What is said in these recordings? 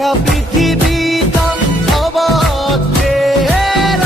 সারা পৃথিবী তার অবাক চেহারায়।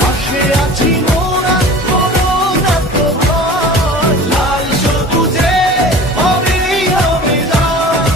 পাশে আছি মোরা, কোনো না তো ভয়, লাল সবুজে হবেই হবে জয়।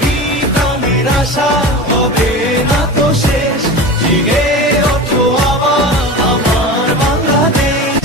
বিপ্লবের আশা হবে না তো শেষ, জেগে ওঠো আবার আমার বাংলাদেশ।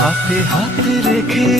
হাতে হাতে রেখে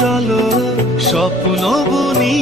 চলো স্বপ্ন বুনি,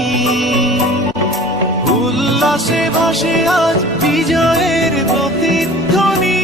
উল্লাসে ভাসে আজ বিজয়ের প্রতিধ্বনি।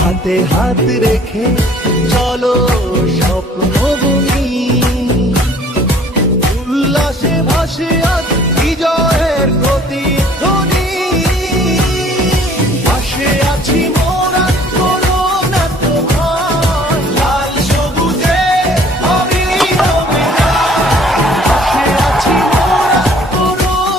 হাতে হাত রেখে চলো স্বপ্ন বুনি,